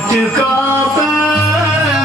मटका पे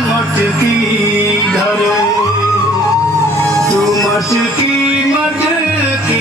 मटकी धरे तू मटकी मटकी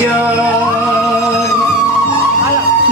जाए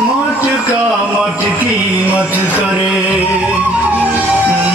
मटका मटकी मत करे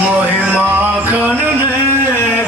मोहि माखन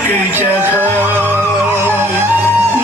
की चखाए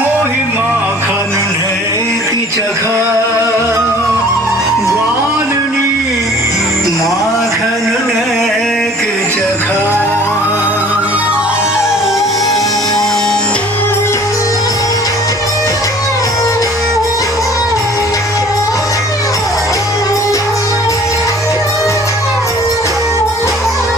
मोहि माखन की चखाए ग्वालनी माखन की चखाए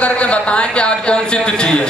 करके बताएं कि आज कौन सी तिथि है।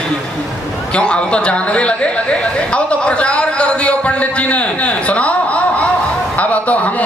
क्यों, अब तो जानने लगे, अब तो प्रचार कर दियो पंडित जी ने, सुनो अब तो हम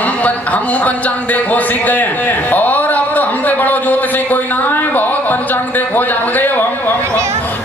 पंचांग देखो सीख गए, और अब तो हमसे बड़ो ज्योतिषी कोई ना है, बहुत पंचांग देखो जान गए हम।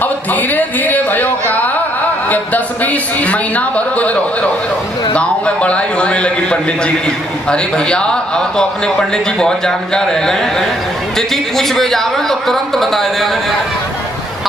अब धीरे धीरे भयो का 10-20 महीना भर गुजरो, गांव में बड़ाई होने लगी पंडित जी की। अरे भैया अब तो अपने पंडित जी बहुत जानकार रह गए, तिथि पूछ भी जावे तो तुरंत बता देंगे।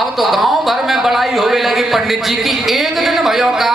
अब तो गांव भर में बड़ाई होने लगी पंडित जी की। एक दिन भयो का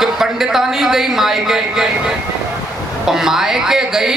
कि पंडितानी गई मायके, और मायके गई,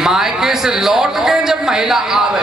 मायके से लौट के जब महिला आवे,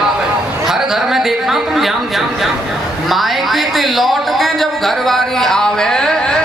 हर घर में देखना तुम ध्यान, मायके से लौट के जब घरवारी आवे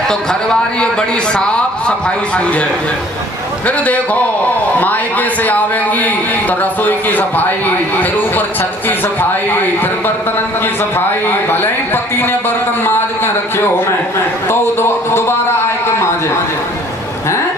तो घरवारी बड़ी साफ सफाई सूझे। फिर देखो मायके से आवेंगी तो रसोई की सफाई, फिर ऊपर छत की सफाई, फिर बर्तन की सफाई। भले ही पति ने बर्तन माज के रखे हो में तो दोबारा आए के माजे हैं।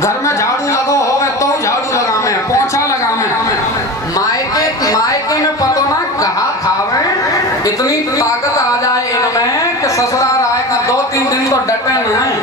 घर में झाड़ू लगो हो तो झाड़ू लगा में, पोछा लगा में। मायके में पतो ना कहा खावे, इतनी ताकत आ जाए इनमें कि ससुराल आए का 2-3 दिन तो डटे नहीं।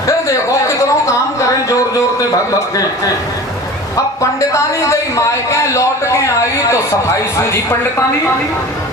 फिर देखो कितना काम करें, जोर जोर से भग भग के। अब पंडितानी गई मायके, लौट के आई तो सफाई सूझी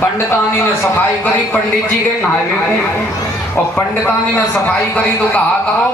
पंडितानी ने सफाई करी। पंडित जी के नहाए, और पंडितानी ने सफाई करी तो कहा करो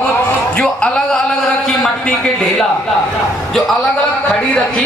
जो अलग अलग रखी मट्टी के ढेला, जो अलग अलग खड़ी रखी,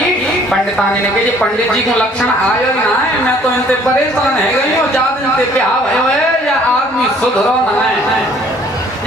पंडितानी ने कही पंडित जी को लक्षण आयो ना है, मैं तो इनसे परेशान है गई हूँ, ज्यादा इनसे ब्याह भयो है या आदमी सुधरो ना है,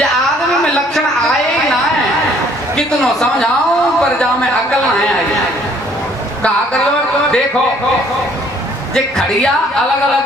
या आदमी में लक्षण आए ना है, कितनो समझाऊं पर जा में अकल ना आई। कहा करो देखो ये खड़िया अलग अलग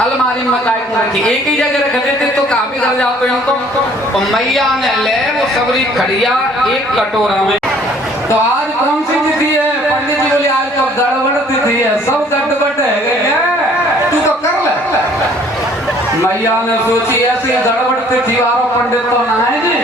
अलमारी में रखी, एक ही जगह रख देते तो काफी घर जाते इनको। तो मैया ने ले वो सबरी खड़िया एक कटोरा में। तो आज कौन सी तिथि है? पंडित जी बोले आज तो गड़बड़ तिथि है, सब गड़बड़ है, तू तो कर ले। मैया ने सोची ऐसी गड़बड़ तिथि वालों पंडित तो ना है जी,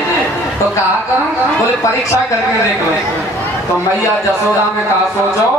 तो कहा करूं, बोले परीक्षा करके देख लो। तो मैया जसोदा ने कहा सोचो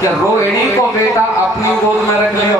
कि रोहिणी को बेटा अपनी गोद में रख लियो,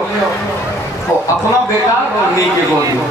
तो अपना बेटा रोहिणी की गोद में।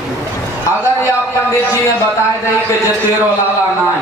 अगर या पंडित जी ने बताया जाए कि जतेरो लाला ना है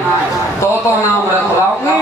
तो नाम रखवाऊंगी,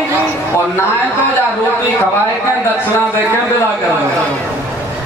और ना है तो जा रोटी खवाए के दक्षिणा देके विदा कर दो।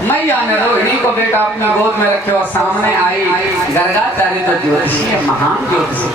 मैया ने रोहिणी को बेटा अपनी गोद में रखे और सामने आई। गर्गाचार्य तो ज्योतिषी है, महान ज्योतिषी।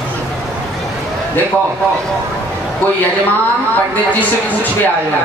देखो कोई यजमान पंडित जी से पूछ के आया,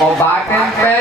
और बाटे पे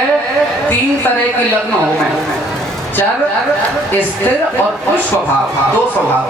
3 तरह के लग्न हो गए, चर, स्थिर और दुष्स्वभाव, 2 स्वभाव।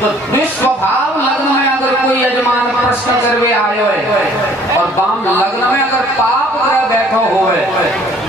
तो दुष्स्वभाव लग्न में अगर कोई यजमान प्रश्न करवे आयो है, और वाम लग्न में अगर पाप ग्रह बैठो होवे,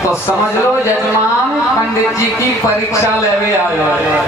तो समझ लो यजमान पंडित जी की परीक्षा लेवे आयो है।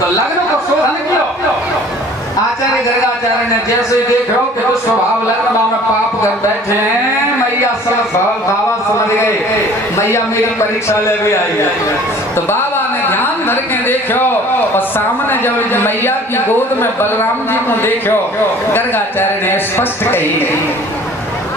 तो लग्न को शोधन किया। आचार्य गर्गाचार्य ने जैसे देखो कि तो स्वभाव लग्न में पाप कर बैठे हैं, मैया बाबा समझ गए मैया मेरी परीक्षा ले भी आई है। तो बाबा ने ध्यान धर के देखो, और सामने जब मैया की गोद में बलराम जी को देखो, गर्गाचार्य ने स्पष्ट कही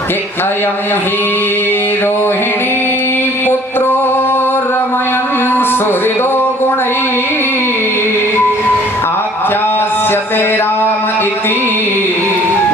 कि अयं ही रोहिणी पुत्रो रमयन् सुहृदो गुणैः आख्यास्यते राम इति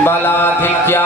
बलाधिक्या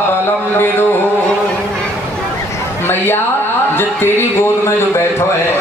बलम विदुः। मैया जो तेरी गोद में जो बैठो है,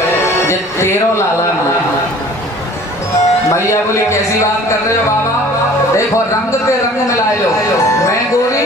जो तेरो लाला ना। मैया बोली कैसी बात कर रहे हो बाबा? देखो रंग पे रंग मिलाए लो, मैं गोरी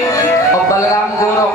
और बलराम गोरो।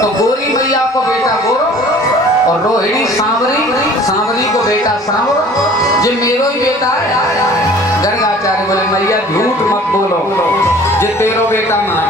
तो गोरी मैया को बेटा गोरो, और रोहिणी सांवरी, सांवरी को बेटा सांवरो, जो मेरो ही बेटा है। गर्गाचार्य बोले मैया झूठ मत बोलो, जो तेरो बेटा ना,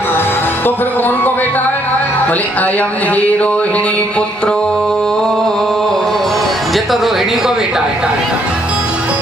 तो फिर कौन को बेटा है? बोले अयं ही रोहिणी पुत्रो, ये तो रोहिणी को बेटा है।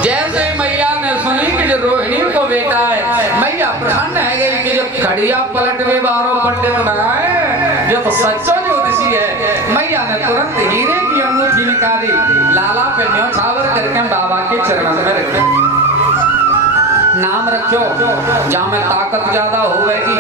जैसे मैया ने सुनी कि जो रोहिणी को बेटा है, मैया प्रसन्न है गई कि जो खड़िया पलटवे बारो पंडित बनाए, जो तो सच्चा ज्योतिषी है। मैया ने तुरंत हीरे की अंगूठी निकाली, लाला पे न्योछावर करके बाबा के चरणों में रख दिया। नाम रखो जहाँ में ताकत ज्यादा होगी,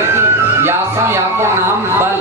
या को नाम बल।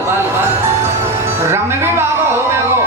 रम भी बाबा हो गए हो,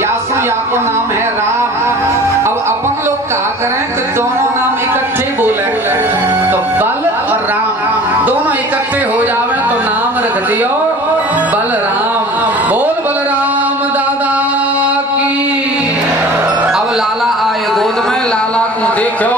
यासु याको नाम है राम। अब अपन लोग कहा करें कि दोनों नाम इकट्ठे बोले, तो बल और राम दोनों इकट्ठे हो जावे तो नाम रख दियो बलराम। बोल बलराम दादा की। अब लाला आए गोद में, लाला को देखो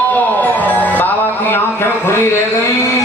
बाबा की आंखें खुली रह गई,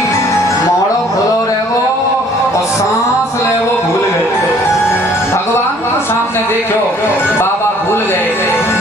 मोड़ो खुलो रह गो और सांस ले वो भूल गए। भगवान के सामने देखो बाबा भूल गए।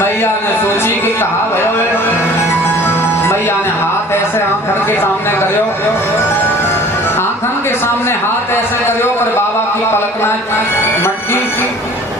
मैया ने सोची कि कहा भयो, मैया ने हाथ ऐसे आंखन के सामने करियो, आंखन के सामने हाथ ऐसे करियो, पर बाबा की पलक में मटकी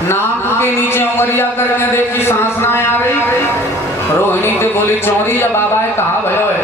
नाक के नीचे उंगलियां करके देखी, सांस ना आ रही। रोहिणी तो बोली चौरी, या बाबा है कहा भयो है।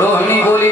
रोहिणी बोली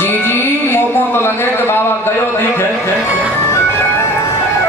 जी जी मोको तो लगे कि बाबा गयो नहीं है।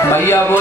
मैया बोली